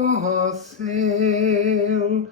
Wassail,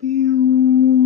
beautiful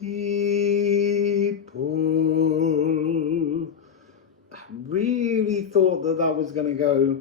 people. I really thought that that was going to go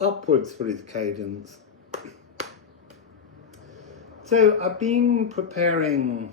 upwards for his cadence. So I've been preparing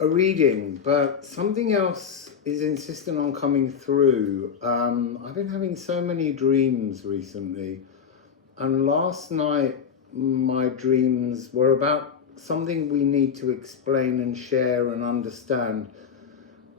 a reading, but something else is insistent on coming through. I've been having so many dreams recently, and last night my dreams were about something we need to explain and share and understand,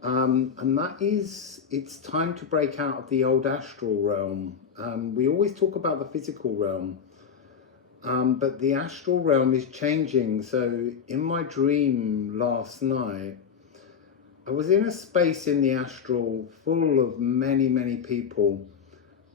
and that is, it's time to break out of the old astral realm. We always talk about the physical realm, but the astral realm is changing. So in my dream last night, I was in a space in the astral full of many, many people,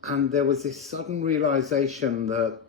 and there was this sudden realization that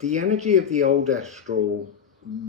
the energy of the old astral,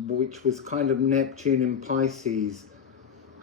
which was kind of Neptune in Pisces,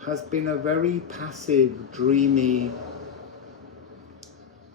has been a very passive, dreamy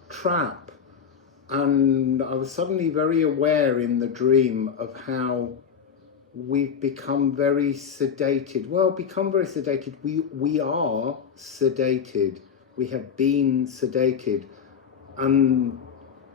trap. And I was suddenly very aware in the dream of how we've become very sedated. Well, become very sedated. We are sedated. We have been sedated. And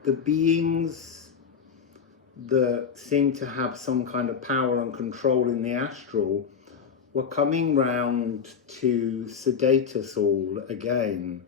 the beings that seem to have some kind of power and control in the astral were coming round to sedate us all again,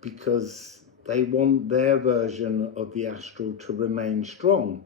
because they want their version of the astral to remain strong.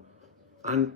And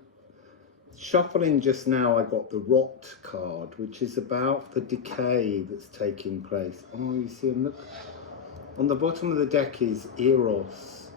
shuffling just now, I got the Rot card, which is about the decay that's taking place. Oh, you see, look, on the bottom of the deck is Eros,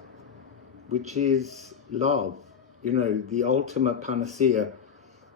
which is love, you know, the ultimate panacea.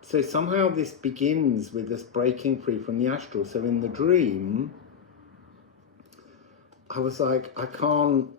So somehow this begins with us breaking free from the astral. So in the dream, I was like, I can't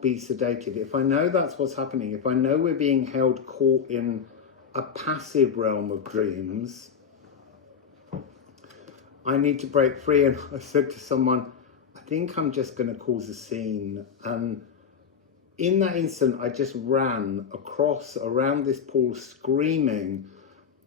be sedated. If I know that's what's happening, if I know we're being held caught in a passive realm of dreams, I need to break free. And I said to someone, I think I'm just going to cause a scene. And in that instant, I just ran around this pool screaming,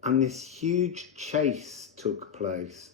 and this huge chase took place.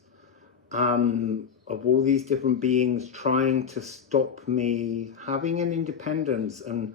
Of all these different beings trying to stop me having an independence and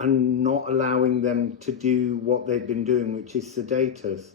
not allowing them to do what they've been doing, which is sedate us.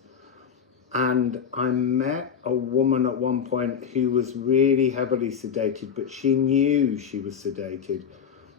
And I met a woman at one point who was really heavily sedated, but she knew she was sedated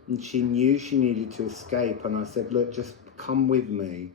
and she knew she needed to escape. And I said, look, just come with me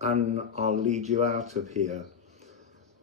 and I'll lead you out of here.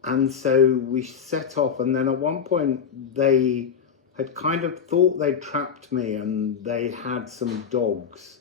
And so we set off, and then at one point they had kind of thought they'd trapped me, and they had some dogs,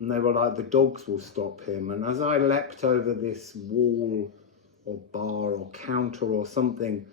and they were like, the dogs will stop him. And as I leapt over this wall or bar or counter or something,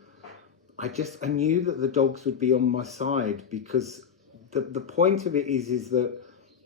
I knew that the dogs would be on my side, because the point of it is that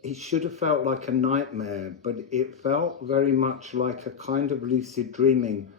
it should have felt like a nightmare, but it felt very much like a kind of lucid dreaming.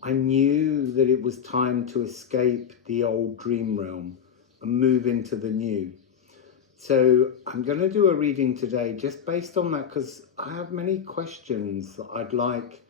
I knew that it was time to escape the old dream realm and move into the new. So I'm going to do a reading today just based on that, because I have many questions that I'd like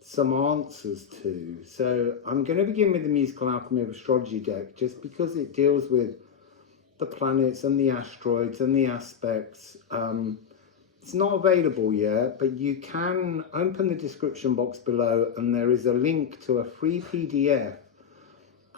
some answers to. So I'm going to begin with the musical Alchemy of Astrology deck, just because it deals with the planets and the asteroids and the aspects. It's not available yet, but you can open the description box below and there is a link to a free PDF,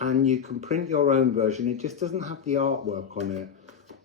and you can print your own version. It just doesn't have the artwork on it.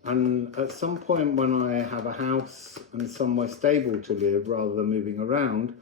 And at some point when I have a house and somewhere stable to live rather than moving around,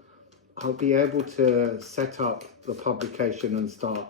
I'll be able to set up the publication and start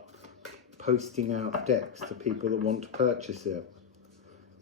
posting out decks to people that want to purchase it.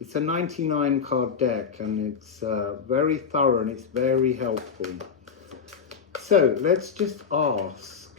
It's a 99 card deck, and it's very thorough and it's very helpful. So let's just ask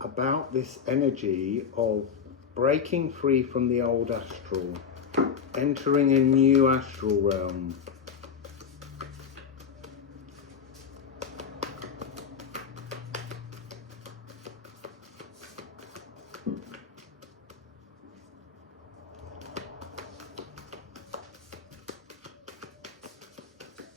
about this energy of breaking free from the old astral, entering a new astral realm.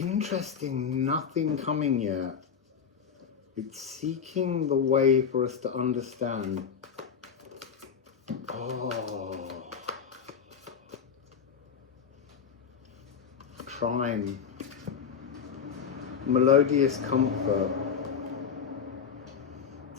Interesting, nothing coming yet. It's seeking the way for us to understand. Oh. Trine. Melodious comfort.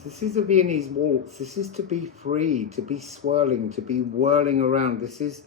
This is a Viennese waltz. This is to be free, to be swirling, to be whirling around. This is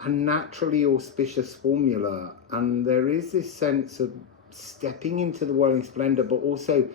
a naturally auspicious formula. And there is this sense of stepping into the whirling splendor, but also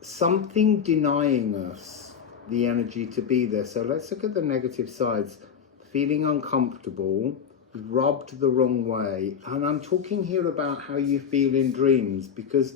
something denying us the energy to be there. So let's look at the negative sides. Feeling uncomfortable, rubbed the wrong way. And I'm talking here about how you feel in dreams, because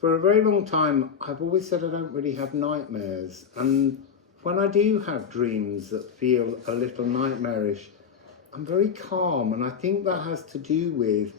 for a very long time, I've always said I don't really have nightmares. And when I do have dreams that feel a little nightmarish, I'm very calm. And I think that has to do with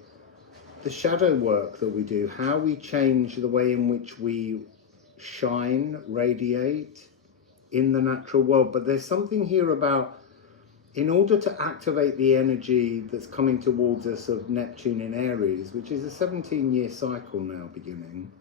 the shadow work that we do, how we change the way in which we shine, radiate in the natural world. But there's something here about, in order to activate the energy that's coming towards us of Neptune in Aries, which is a 17-year cycle now beginning,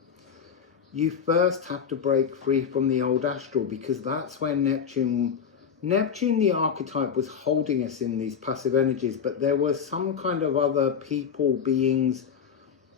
you first have to break free from the old astral, because that's where Neptune, the archetype, was holding us in these passive energies, but there were some kind of other people, beings,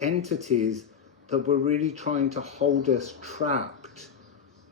entities that were really trying to hold us trapped,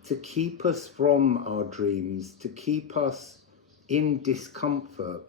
to keep us from our dreams, to keep us in discomfort.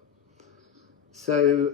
So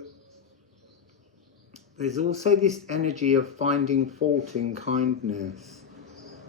there's also this energy of finding fault in kindness.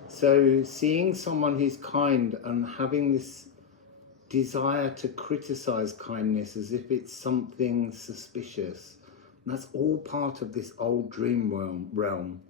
So seeing someone who's kind and having this desire to criticize kindness as if it's something suspicious. And that's all part of this old dream realm.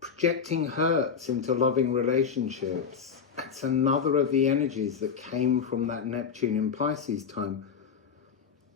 Projecting hurts into loving relationships. That's another of the energies that came from that Neptune in Pisces time.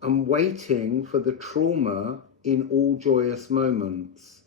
And waiting for the trauma in all joyous moments.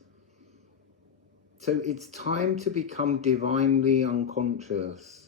So it's time to become divinely unconscious,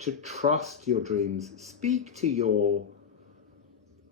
to trust your dreams. Speak to your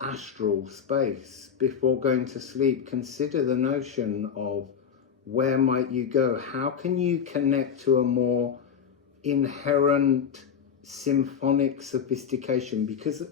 astral space before going to sleep. Consider the notion of, where might you go? How can you connect to a more inherent symphonic sophistication? Because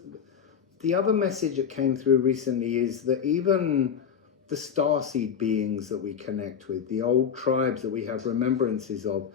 the other message that came through recently is that even the starseed beings that we connect with, the old tribes that we have remembrances of,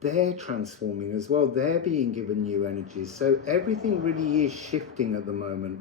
they're transforming as well. They're being given new energies. So everything really is shifting at the moment.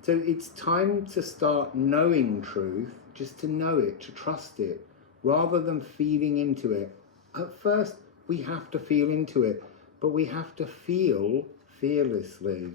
So it's time to start knowing truth, just to know it, to trust it, rather than feeling into it. At first, we have to feel into it, but we have to feel fearlessly.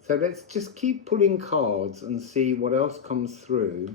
So let's just keep pulling cards and see what else comes through.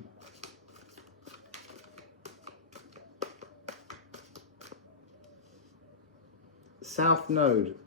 South Node.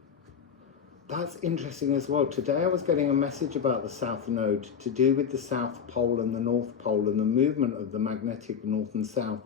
That's interesting as well. Today I was getting a message about the South Node to do with the South Pole and the North Pole, and the movement of the magnetic North and South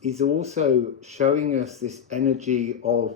is also showing us this energy of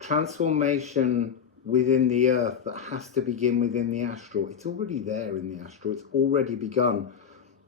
transformation within the earth that has to begin within the astral. It's already there in the astral. It's already begun.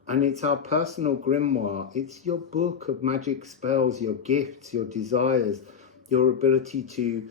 And it's our personal grimoire. It's your book of magic spells, your gifts, your desires, your ability to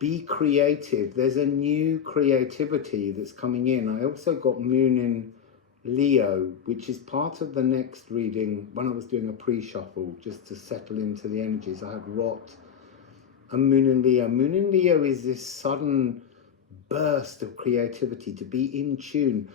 be creative. There's a new creativity that's coming in. I also got Moon in Leo, which is part of the next reading when I was doing a pre-shuffle, just to settle into the energies. I had Rot and Moon in Leo. Moon in Leo is this sudden burst of creativity, to be in tune.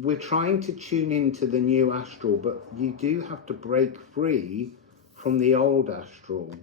We're trying to tune into the new astral, but you do have to break free from the old astral.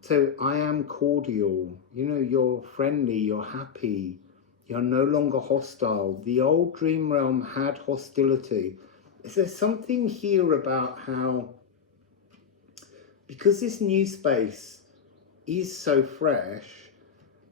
So I am cordial, you know, you're friendly, you're happy, you're no longer hostile. The old dream realm had hostility. There's something here about how, because this new space is so fresh,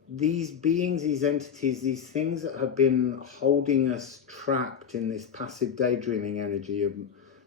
these beings, these entities, these things that have been holding us trapped in this passive daydreaming energy of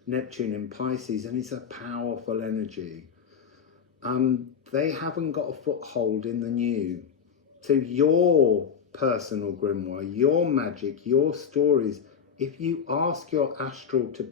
Neptune in Pisces, and it's a powerful energy. They haven't got a foothold in the new. So your personal grimoire, your magic, your stories, if you ask your astral to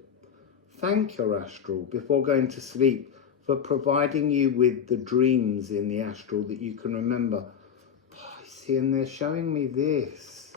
thank your astral before going to sleep for providing you with the dreams in the astral that you can remember. Oh, see, and they're showing me this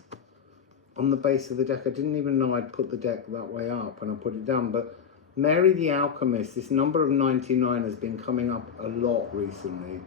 on the base of the deck. I didn't even know I'd put the deck that way up when I put it down, but Mary the Alchemist, this number of 99 has been coming up a lot recently.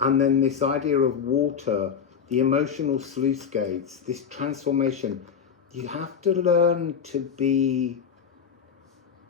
And then this idea of water, the emotional sluice gates, this transformation. You have to learn to be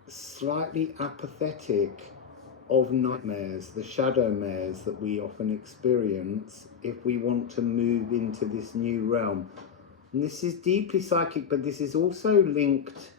slightly apathetic of nightmares, the shadow mares that we often experience if we want to move into this new realm. And this is deeply psychic, but this is also linked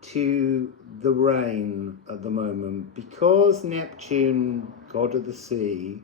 to the rain at the moment, because Neptune, god of the sea,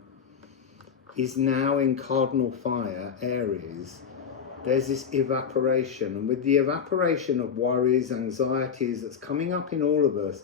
is now in cardinal fire, Aries. There's this evaporation, and with the evaporation of worries, anxieties that's coming up in all of us,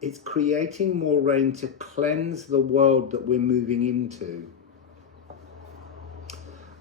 it's creating more rain to cleanse the world that we're moving into.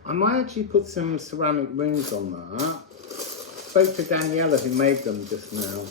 I might actually put some ceramic runes on that. Spoke to Daniela, who made them just now.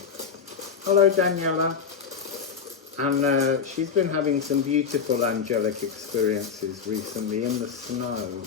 Hello, Daniela. And she's been having some beautiful angelic experiences recently in the snow.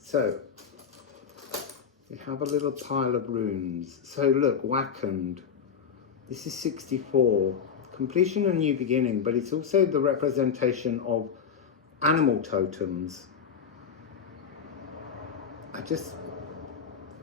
So, we have a little pile of runes. So look, Wakand. This is 64. Completion and new beginning, but it's also the representation of animal totems. I just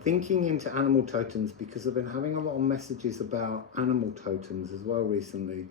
thinking into animal totems because I've been having a lot of messages about animal totems as well recently.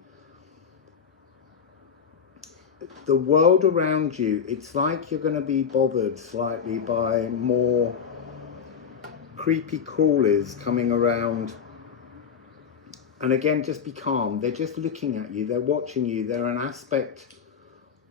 The world around you, it's like you're going to be bothered slightly by more creepy crawlies coming around. And again, just be calm. They're just looking at you. They're watching you. They're an aspect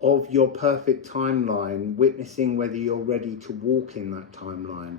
of your perfect timeline, witnessing whether you're ready to walk in that timeline.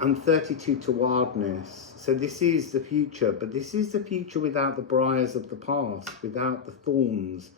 And 32 to wildness. So this is the future, but this is the future without the briars of the past, without the thorns,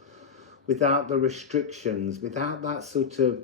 without the restrictions, without that sort of,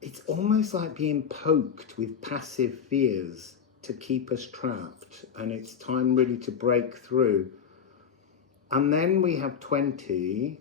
it's almost like being poked with passive fears to keep us trapped, and it's time really to break through. And then we have 20.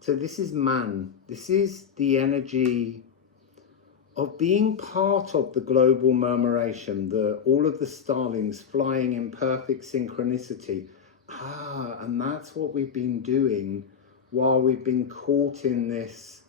So this is man. This is the energy of being part of the global murmuration, all of the starlings flying in perfect synchronicity. And that's what we've been doing while we've been caught in this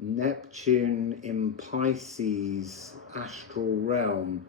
Neptune in Pisces astral realm.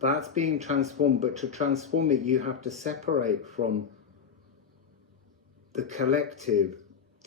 That's being transformed, but to transform it, you have to separate from the collective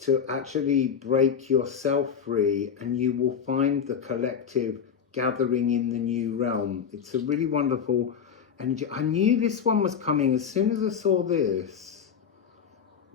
to actually break yourself free, and you will find the collective gathering in the new realm. It's a really wonderful energy. I knew this one was coming as soon as I saw this.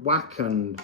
Wakand.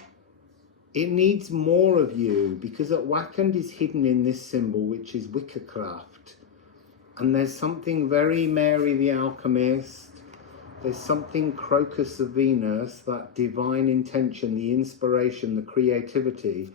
It needs more of you, because at Wakand is hidden in this symbol, which is Witchcraft. And there's something very Mary the Alchemist. There's something Crocus of Venus, that divine intention, the inspiration, the creativity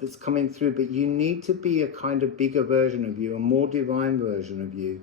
that's coming through. But you need to be a kind of bigger version of you, a more divine version of you.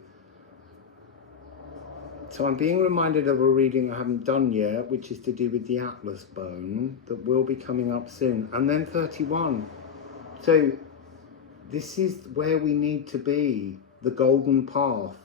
So I'm being reminded of a reading I haven't done yet, which is to do with the Atlas bone, that will be coming up soon. And then 31. So this is where we need to be, the golden path.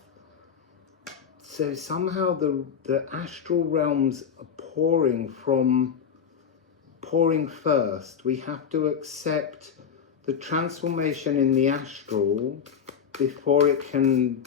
So somehow the astral realms are pouring first. We have to accept the transformation in the astral before it can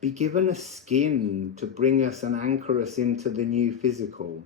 be given a skin to bring us and anchor us into the new physical.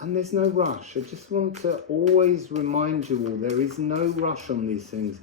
And there's no rush. I just want to always remind you all, there is no rush on these things.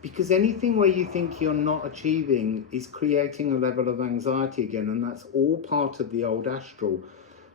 Because anything where you think you're not achieving is creating a level of anxiety again, and that's all part of the old astral,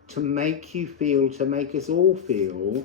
to make you feel, to make us all feel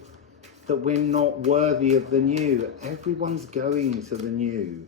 that we're not worthy of the new. Everyone's going to the new.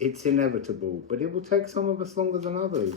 It's inevitable, but it will take some of us longer than others.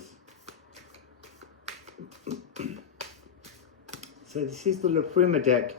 So this is the Liffruma deck.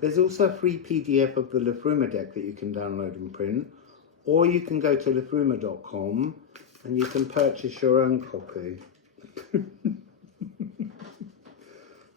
There's also a free PDF of the Liffruma deck that you can download and print. Or you can go to liffruma.com and you can purchase your own copy.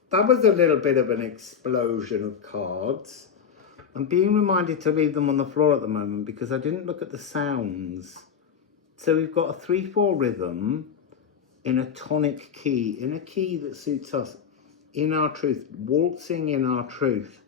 That was a little bit of an explosion of cards. I'm being reminded to leave them on the floor at the moment because I didn't look at the sounds. So we've got a 3/4 rhythm in a tonic key, in a key that suits us, in our truth, waltzing in our truth.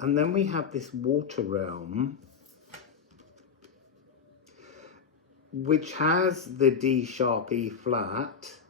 And then we have this water realm, which has the D sharp E flat,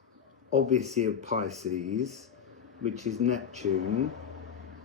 obviously of Pisces, which is Neptune.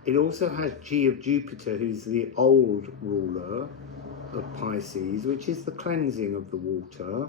It also has G of Jupiter, who's the old ruler of Pisces, which is the cleansing of the water.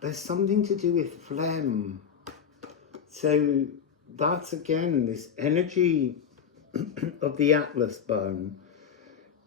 There's something to do with phlegm. So that's again this energy of the Atlas bone.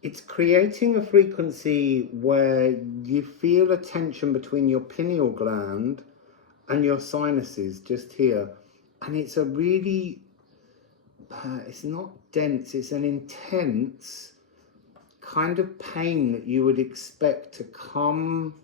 It's creating a frequency where you feel a tension between your pineal gland and your sinuses just here. And it's a really, it's not dense, it's an intense kind of pain that you would expect to come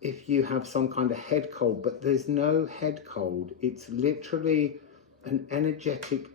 if you have some kind of head cold, but there's no head cold. It's literally an energetic,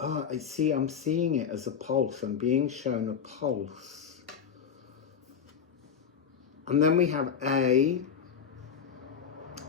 I'm seeing it as a pulse. I'm being shown a pulse. And then we have A,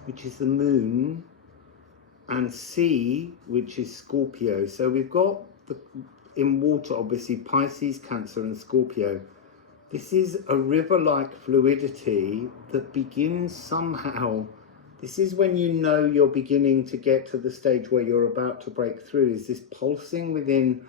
which is the moon, and C, which is Scorpio. So we've got in water, obviously, Pisces, Cancer, and Scorpio. This is a river-like fluidity that begins somehow. This is when you know you're beginning to get to the stage where you're about to break through, is this pulsing within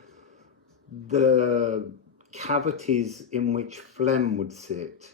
the cavities in which phlegm would sit.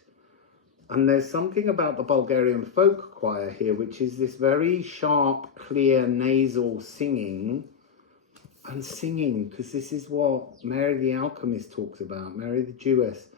And there's something about the Bulgarian folk choir here, which is this very sharp, clear, nasal singing. And singing, because this is what Mary the Alchemist talks about, Mary the Jewess,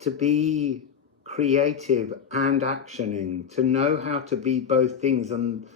to be creative and actioning, to know how to be both things. And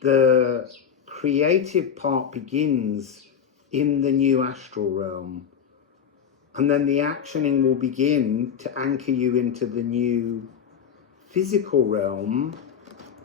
the creative part begins in the new astral realm. And then the actioning will begin to anchor you into the new physical realm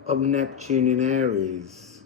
of Neptune in Aries.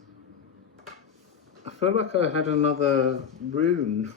I feel like I had another rune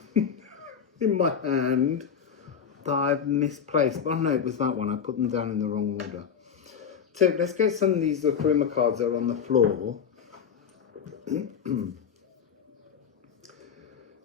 in my hand that I've misplaced. Oh no, it was that one. I put them down in the wrong order. So let's get some of these Liffruma cards that are on the floor.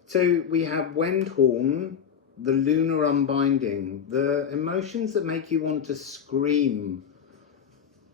So we have Wendhorn, the lunar unbinding, the emotions that make you want to scream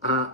at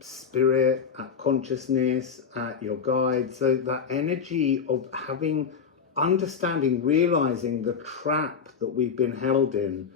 spirit, at consciousness, at your guide. So that energy of having, understanding, realizing the trap that we've been held in,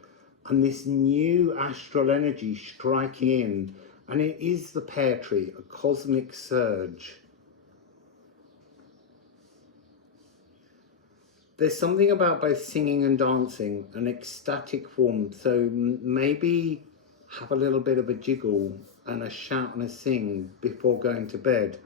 and this new astral energy striking in. And it is the pear tree, a cosmic surge. There's something about both singing and dancing, an ecstatic form. So maybe have a little bit of a jiggle and a shout and a sing before going to bed.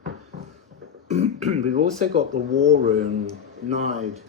We've also got the war rune, Nide.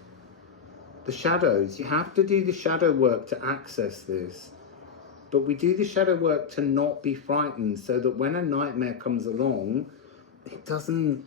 The shadows. You have to do the shadow work to access this. But we do the shadow work to not be frightened, so that when a nightmare comes along, it doesn't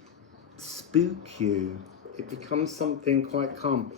spook you. It becomes something quite calm.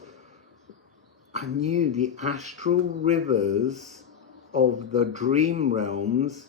I knew the astral rivers of the dream realms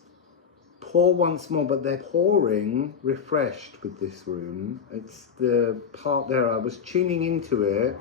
pour once more, but they're pouring refreshed with this rune. It's the part there, I was tuning into it,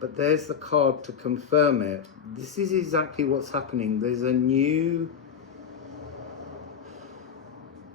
but there's the card to confirm it. This is exactly what's happening. There's a new,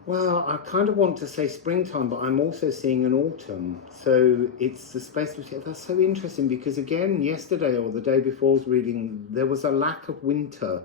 well, I kind of want to say springtime, but I'm also seeing an autumn. So it's the space between. That's so interesting, because again, yesterday or the day before I was reading, there was a lack of winter.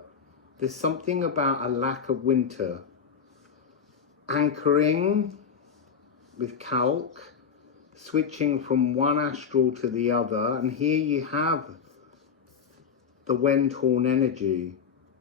There's something about a lack of winter. Anchoring with calc, switching from one astral to the other, and here you have the Wendhorn energy.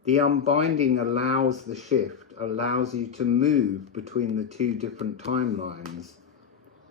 The unbinding allows the shift, allows you to move between the two different timelines,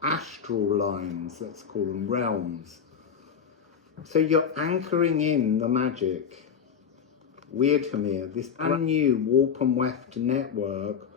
astral lines, let's call them, realms. So you're anchoring in the magic. Weird for me, this brand new warp and weft network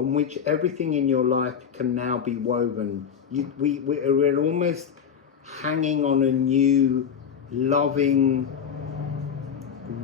on which everything in your life can now be woven. We're almost hanging on a new loving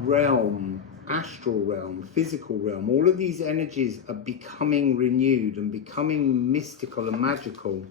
realm, astral realm, physical realm. All of these energies are becoming renewed and becoming mystical and magical.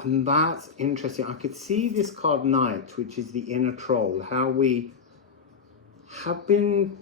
And that's interesting. I could see this card Knight, which is the inner troll, how we have been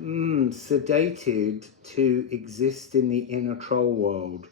sedated to exist in the inner troll world.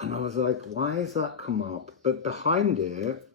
And I was like, why has that come up? But behind it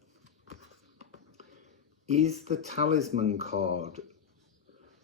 is the talisman card,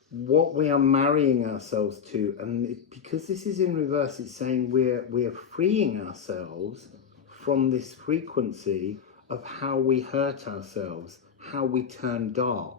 what we are marrying ourselves to. And because this is in reverse, it's saying we're freeing ourselves from this frequency of how we hurt ourselves, how we turn dark.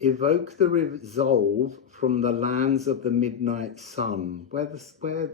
Evoke the resolve from the lands of the midnight sun, where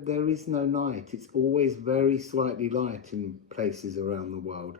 there is no night. It's always very slightly light in places around the world.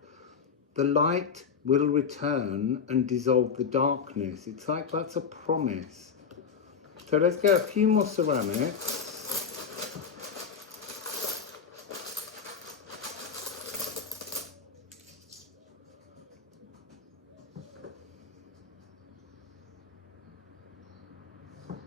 The light will return and dissolve the darkness. It's like that's a promise. So let's get a few more ceramics.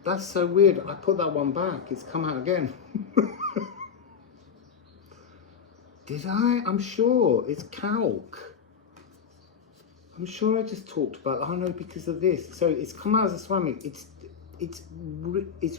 That's so weird. I put that one back. It's come out again. Did I? I'm sure. It's calc. I'm sure I just talked about, oh no, because of this. So it's come out as a ceramic. It's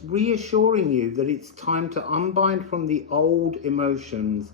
reassuring you that it's time to unbind from the old emotions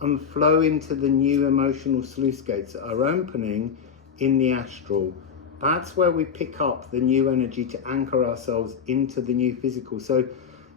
and flow into the new emotional sluice gates that are opening in the astral. That's where we pick up the new energy to anchor ourselves into the new physical. So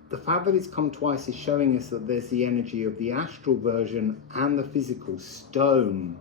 the fact that it's come twice is showing us that there's the energy of the astral version and the physical stone.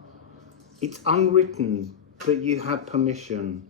It's unwritten, but you have permission.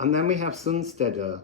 And then we have Sunsteader.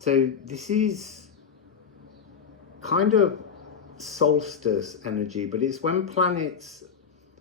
So this is kind of solstice energy, but it's when planets,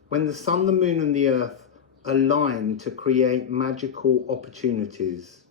when the sun, the moon and the earth align to create magical opportunities.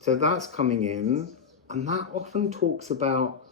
So that's coming in, and that often talks about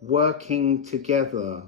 working together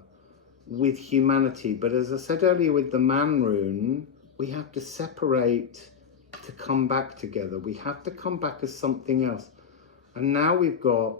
with humanity. But as I said earlier with the man rune, we have to separate to come back together. We have to come back as something else. And now we've got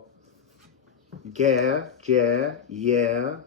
Ger, Jer, Yer,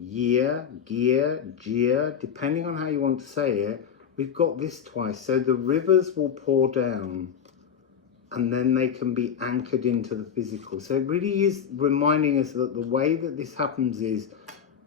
Year, Gear, Jeer, depending on how you want to say it. We've got this twice. So the rivers will pour down and then they can be anchored into the physical. So it really is reminding us that the way that this happens is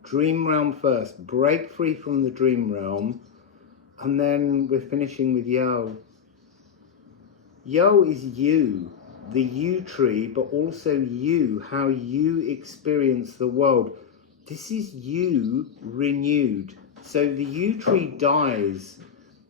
dream realm first, break free from the dream realm, and then we're finishing with Yo. Yo is you, the you tree, but also you, how you experience the world. This is you renewed. So the yew tree dies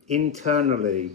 internally,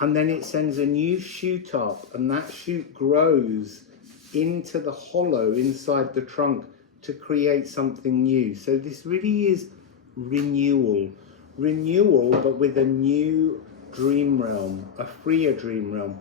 and then it sends a new shoot up, and that shoot grows into the hollow inside the trunk to create something new. So this really is renewal, but with a new dream realm, a freer dream realm.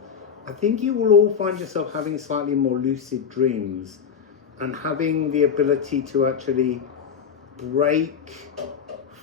I think you will all find yourself having slightly more lucid dreams and having the ability to actually break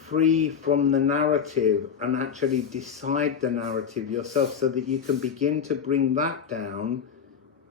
free from the narrative and actually decide the narrative yourself, so that you can begin to bring that down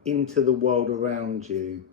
into the world around you.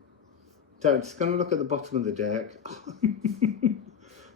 So I'm just going to look at the bottom of the deck.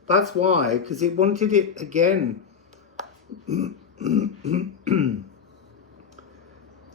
That's why, because it wanted it again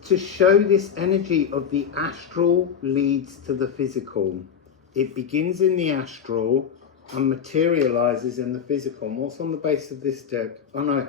to show this energy of the astral leads to the physical. It begins in the astral and materializes in the physical. And what's on the base of this deck? Oh no,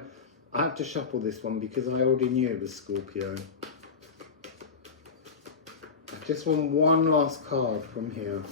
I have to shuffle this one because I already knew it was Scorpio. I just want one last card from here.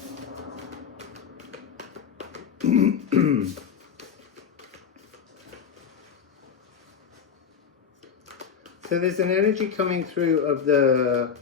So there's an energy coming through of the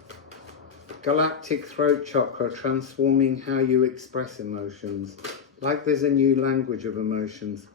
galactic throat chakra, transforming how you express emotions. Like there's a new language of emotions.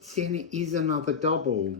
See, and it is another double.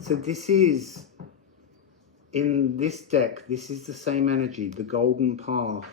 So this is in this deck, this is the same energy, the golden path.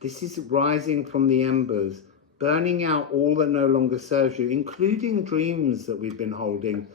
This is rising from the embers, burning out all that no longer serves you, including dreams that we've been holding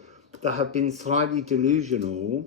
that have been slightly delusional,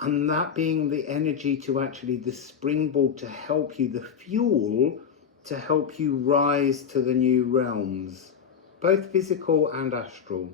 and that being the energy to actually, the springboard to help you, the fuel to help you rise to the new realms, both physical and astral.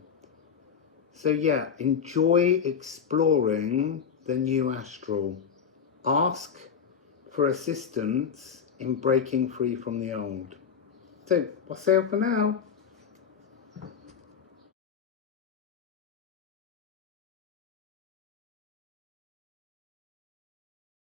So yeah, enjoy exploring the new astral. Ask for assistance in breaking free from the old. So, Wassail for now.